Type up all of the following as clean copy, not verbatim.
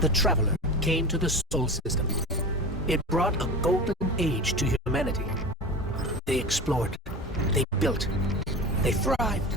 the Traveler came to the Sol system. It brought a golden age to humanity. They explored, they built, they thrived.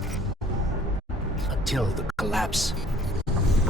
Until the collapse.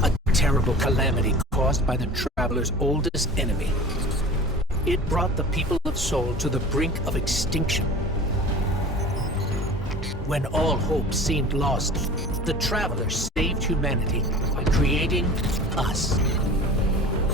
A terrible calamity caused by the Traveler's oldest enemy. It brought the people of Sol to the brink of extinction. When all hope seemed lost, the Traveler saved humanity by creating us.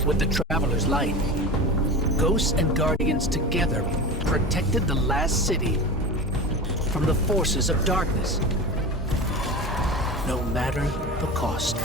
With the Traveler's light, Ghosts and Guardians together protected the last city from the forces of darkness, no matter the cost.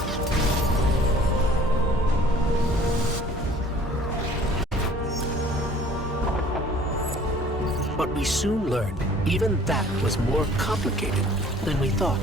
But we soon learned even that was more complicated than we thought.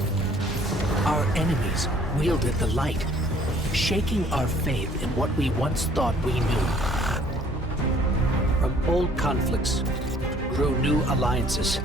Our enemies wielded the light, shaking our faith in what we once thought we knew. From old conflicts grew new alliances.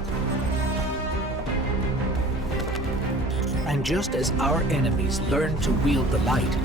And just as our enemies learned to wield the light,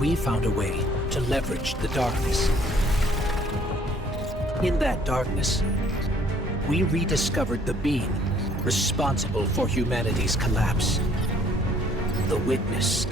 we found a way to leverage the darkness. In that darkness, we rediscovered the being responsible for humanity's collapse. The Witness.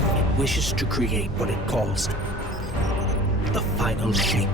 It wishes to create what it calls the final shape.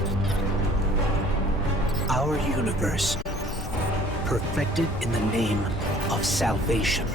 Our universe, perfected in the name of salvation.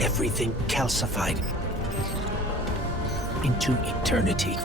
Everything calcified into eternity.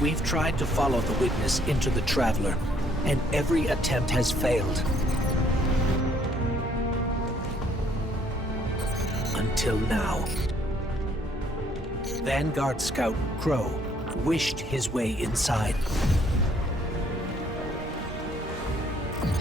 We've tried to follow the Witness into the Traveler, and every attempt has failed. Until now. Vanguard Scout Crow wished his way inside.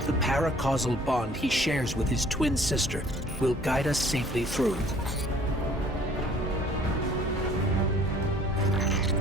The paracausal bond he shares with his twin sister will guide us safely through.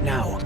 Now,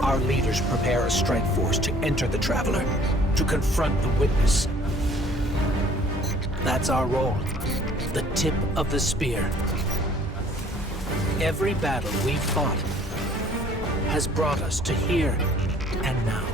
our leaders prepare a strike force to enter the Traveler, to confront the Witness. That's our role, the tip of the spear. Every battle we've fought has brought us to here and now.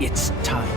It's time.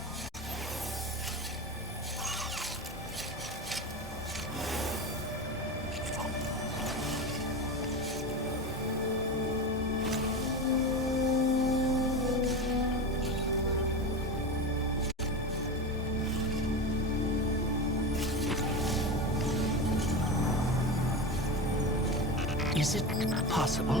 Is it possible?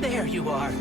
There you are.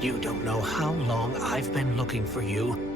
You don't know how long I've been looking for you.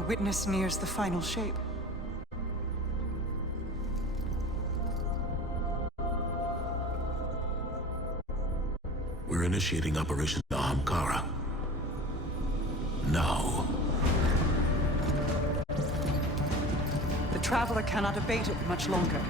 The witness nears the final shape. We're initiating Operation Ahamkara. Now. The Traveler cannot abate it much longer.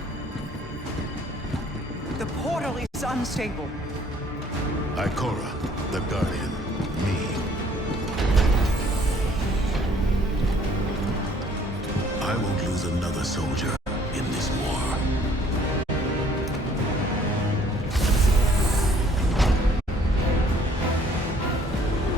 The portal is unstable. Ikora, the Guardian, me. I won't lose another soldier in this war.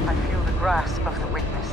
I feel the grasp of the witness.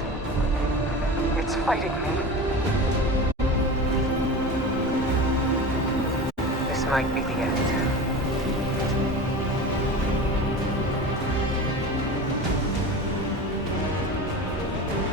It's fighting me. This might be the end.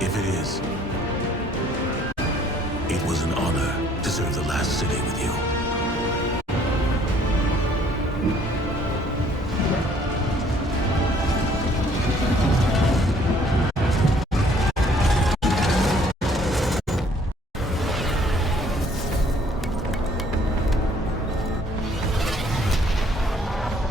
If it is, it was an honor to serve the last city with you.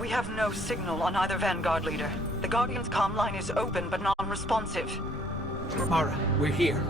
We have no signal on either Vanguard leader. The Guardian's comm line is open but non-responsive. Mara, we're here.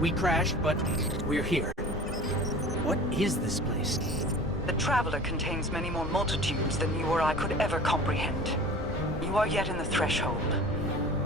We crashed, but we're here. What is this place? The Traveler contains many more multitudes than you or I could ever comprehend. You are yet in the threshold.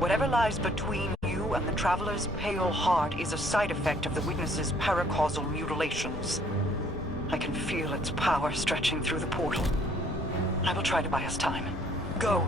Whatever lies between you and the Traveler's pale heart is a side effect of the Witness's paracausal mutilations. I can feel its power stretching through the portal. I will try to buy us time. Go.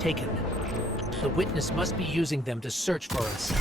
Taken. The Witness must be using them to search for us.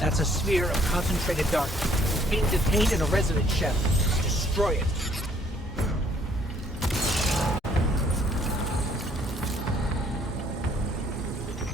That's a sphere of concentrated darkness. Being detained in a resonance shell. Destroy it.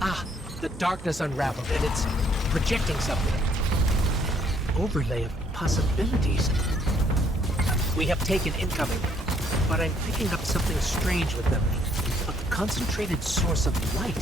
Ah, the darkness unraveled and it's projecting something. Overlay of possibilities. We have taken incoming, but I'm picking up something strange with them. A concentrated source of light.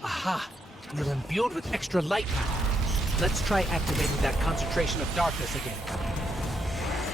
Aha! We're imbued with extra light now. Let's try activating that concentration of darkness again.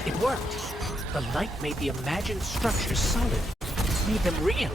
It worked. The light made the imagined structures solid. Made them real.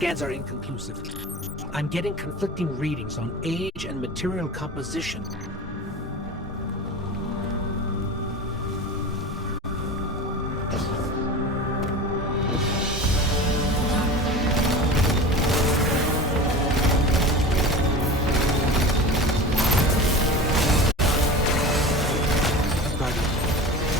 scans are inconclusive. I'm getting conflicting readings on age and material composition.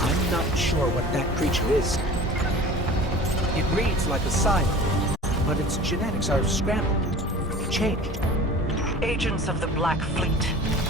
I'm not sure what that creature is. It reads like a siren, but its genetics are scrambled, changed. Agents of the Black Fleet,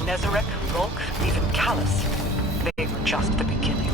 Nezarek, Volk, even Callus. They were just the beginning.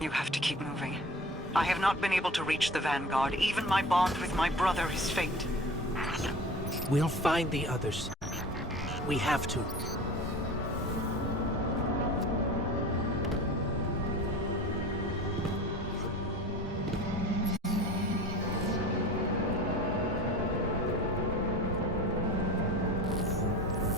You have to keep moving. I have not been able to reach the Vanguard. Even my bond with my brother is faint. We'll find the others. We have to.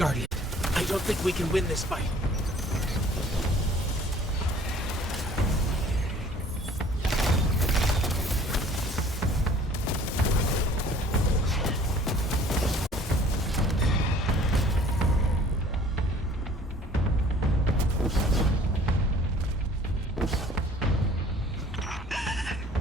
Guardian, I don't think we can win this fight.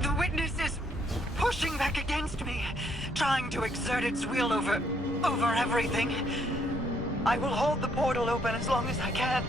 The witness is pushing back against me, trying to exert its will over everything. I will hold the portal open as long as I can.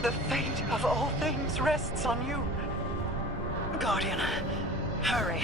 The fate of all things rests on you. Guardian, hurry.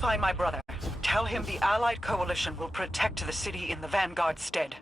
Find my brother. Tell him the Allied Coalition will protect the city in the Vanguard's stead.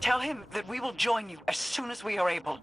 Tell him that we will join you as soon as we are able.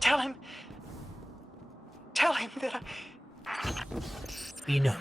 Tell him that He knows.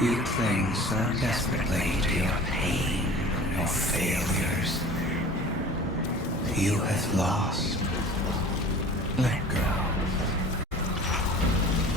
You cling so desperately to your pain, your failures. You have lost. Let go.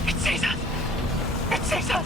It's Caesar! It's Caesar!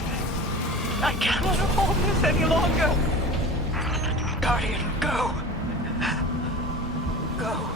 I cannot hold this any longer! Guardian, go! Go.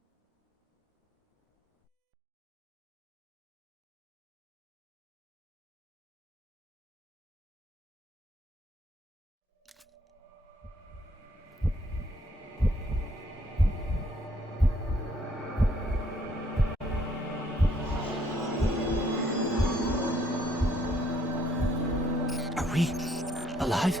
he alive?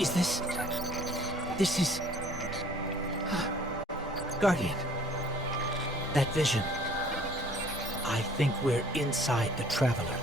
Is this... This is... Guardian. That vision. I think we're inside the Traveler.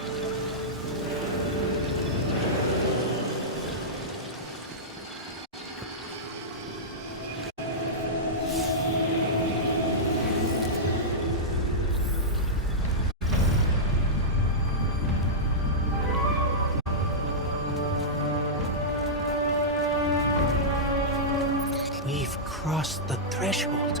Crossed the threshold.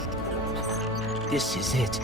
This is it.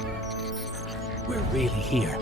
We're really here.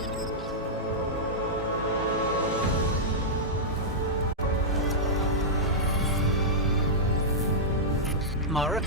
Mara?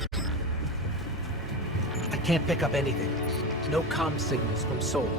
I can't pick up anything. No comm signals from Sol.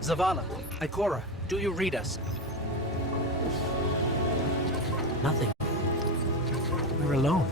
Zavala, Ikora, do you read us? Nothing. We're alone.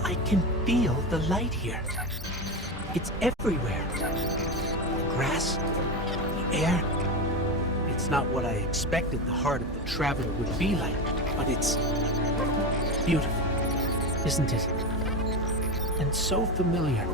I can feel the light here. It's everywhere. The grass, the air. It's not what I expected the heart of the Traveler would be like, but it's beautiful, isn't it? And so familiar.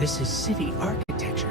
This is city architecture.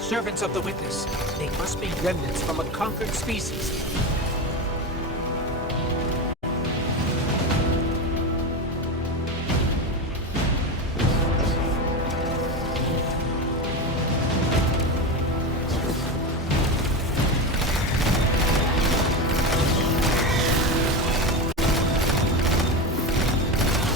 Servants of the Witness. They must be remnants from a conquered species.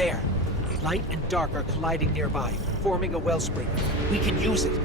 There. Light and dark are colliding nearby, forming a wellspring. We can use it.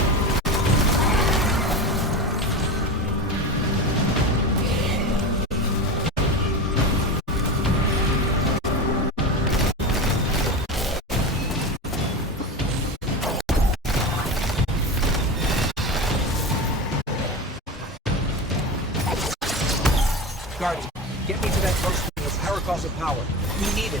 Guards, get me to that wellspring of paracausal power. We need it.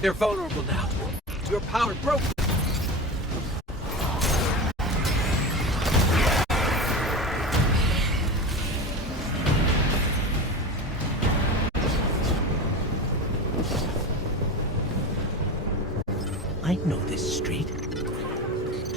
They're vulnerable now. Your power broke. I know this street.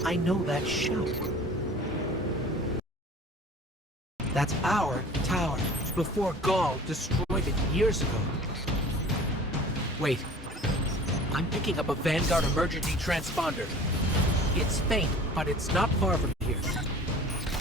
I know that shout. That's our tower, before Gaul destroyed it years ago. Wait. I'm picking up a Vanguard emergency transponder. It's faint, but it's not far from here.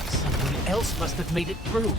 Someone else must have made it through.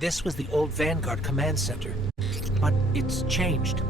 This was the old Vanguard command center, but it's changed.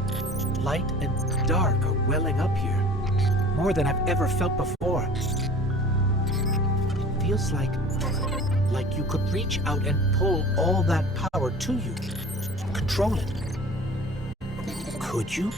Light and dark are welling up here, more than I've ever felt before. It feels like you could reach out and pull all that power to you, control it. Could you?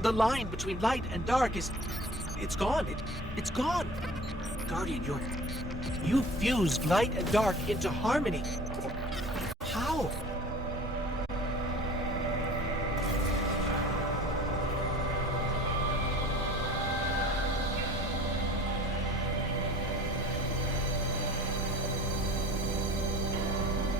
The line between light and dark it's gone. It's gone. Guardian, you fused light and dark into harmony. How?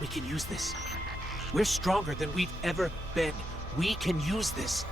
We can use this. We're stronger than we've ever been. We can use this.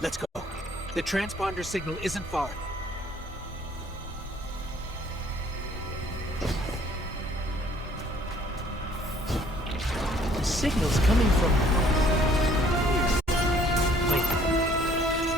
Let's go. The transponder signal isn't far. The signal's coming from... Wait.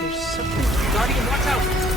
There's something... Guardian, watch out!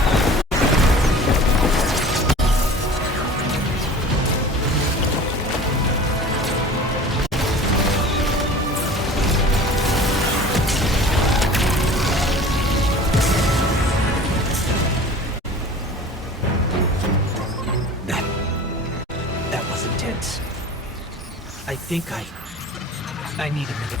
I think I need a minute.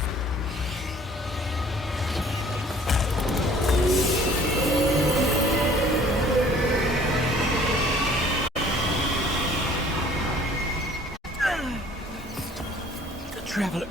The Traveler.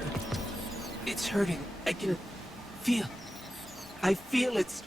It's hurting. I can feel. I feel it's...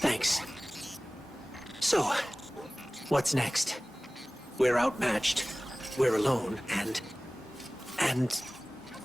Thanks. So, what's next? We're outmatched, we're alone, and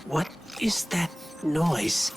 what is that noise?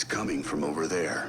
It's coming from over there.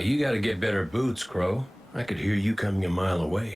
You gotta get better boots, Crow. I could hear you coming a mile away.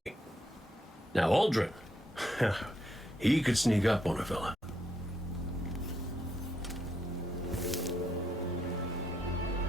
Now, Aldrin, he could sneak up on a fella.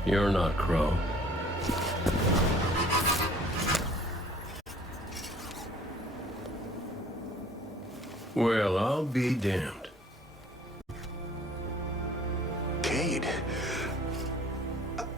You're not Crow. Well, I'll be damned. Cayde.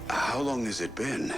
How long has it been?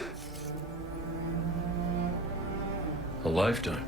A lifetime.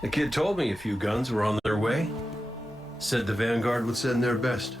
The kid told me a few guns were on their way. Said the Vanguard would send their best.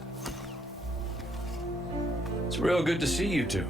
It's real good to see you two.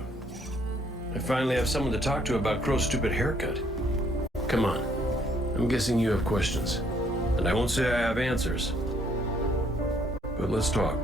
I finally have someone to talk to about Crow's stupid haircut. Come on. I'm guessing you have questions. And I won't say I have answers. But let's talk.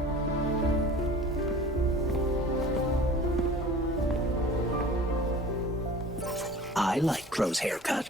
I like Crow's haircut.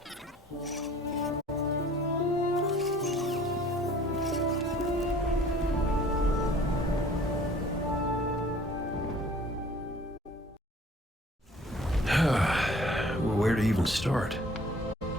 Well, where to even start?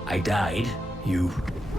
I died. You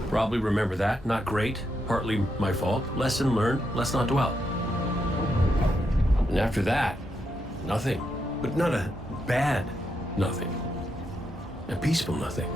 probably remember that. Not great. Partly my fault. Lesson learned. Let's not dwell. And after that, nothing. But not a bad nothing. A peaceful nothing.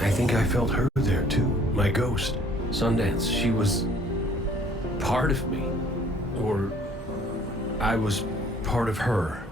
I think I felt her there too. My ghost. Sundance. She was part of me. Or I was part of her.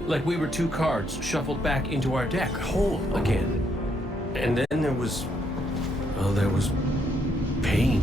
Like we were two cards shuffled back into our deck, whole again. And then there was pain.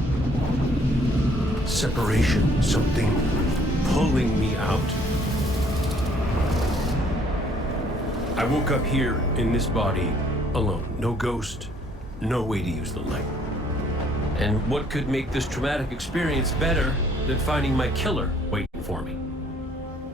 Separation. Something pulling me out. I woke up here in this body alone. No ghost, no way to use the light. And what could make this traumatic experience better than finding my killer waiting for me?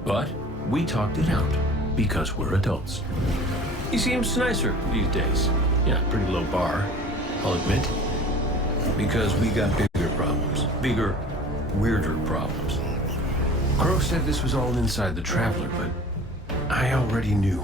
But we talked it out because we're adults. He seems nicer these days. Yeah, pretty low bar, I'll admit. Because we got bigger problems. Bigger, weirder problems. Crow said this was all inside the Traveler, but I already knew.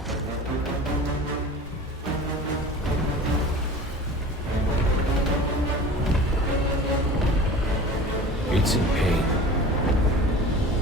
It's in pain.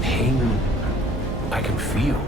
Pain I can feel.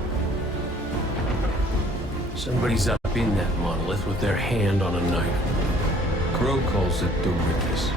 Somebody's up in that monolith with their hand on a knife. Crow calls it the witness.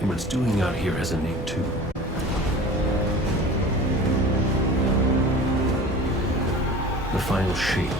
And what it's doing out here has a name too. The final shape.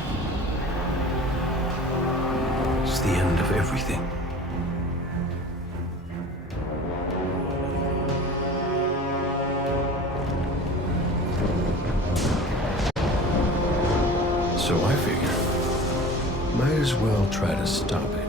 It's the end of everything. So I figure, might as well try to stop it.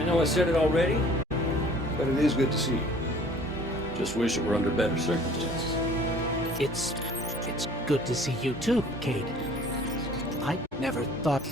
I know I said it already, but it is good to see you. Just wish it were under better circumstances. It's good to see you too, Cayde. I never thought...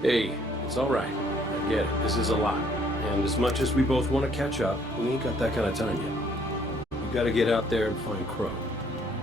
Hey, it's all right. I get it. This is a lot. And as much as we both want to catch up, we ain't got that kind of time yet. We gotta get out there and find Crow.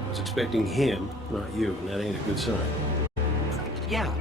I was expecting him, not you, and that ain't a good sign. Yeah,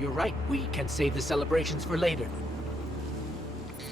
you're right. We can save the celebrations for later.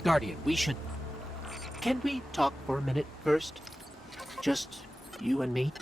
Guardian, we should... Can we talk for a minute first? Just you and me?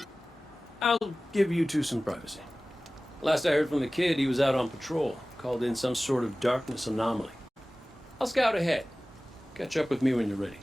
I'll give you two some privacy. Last I heard from the kid, he was out on patrol, called in some sort of darkness anomaly. I'll scout ahead. Catch up with me when you're ready.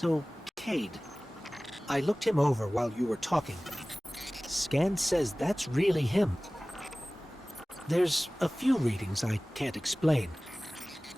So, Cayde, I looked him over while you were talking. Scan says that's really him. There's a few readings I can't explain.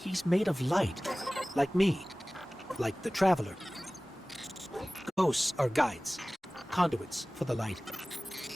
He's made of light, like me, like the Traveler. Ghosts are guides, conduits for the light.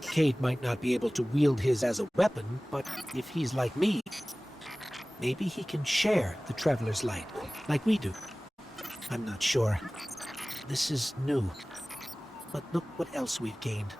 Cayde might not be able to wield his as a weapon, but if he's like me, maybe he can share the Traveler's light, like we do. I'm not sure. This is new. But look what else we've gained.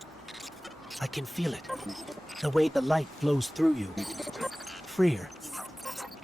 I can feel it. The way the light flows through you. Freer.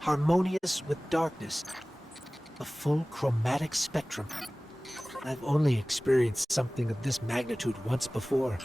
Harmonious with darkness. A full chromatic spectrum. I've only experienced something of this magnitude once before.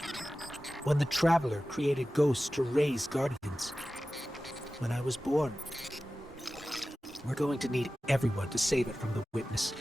When the Traveler created ghosts to raise guardians. When I was born. We're going to need everyone to save it from the Witness.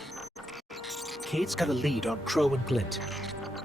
Cayde's got a lead on Crow and Glint.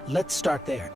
Let's start there.